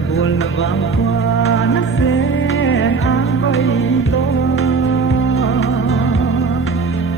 buồn vang qua nát sen áng quay to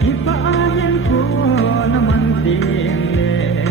ipa hiên của năm ăn tiền lệ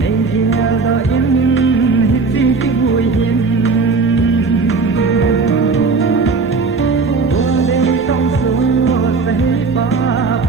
nay giờ đó yên hít gì vui hiên buồn đây trong số say ba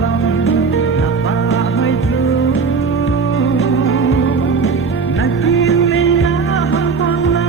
băng là ba hơi thương na kim nay na hăng hăng na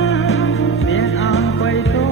tiền ang quay to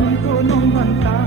in cô nông văn ta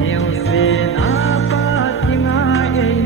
nhiều sen apa tiếng ai ấy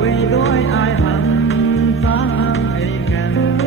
quay đôi ai hằng sáng ấy gần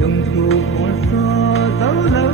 lung thu một số dấu lâu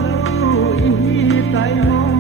ý tay mong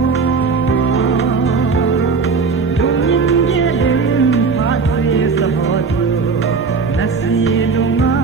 nasi lunga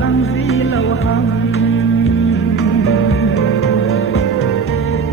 lang di lawhang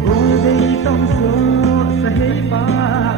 golde tong so sahi pa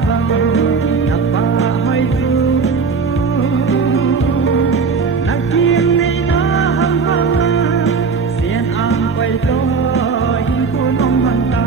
bang napa hai tu nakin nei na hang hang sian ang quay to in ko nong hang ta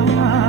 bye.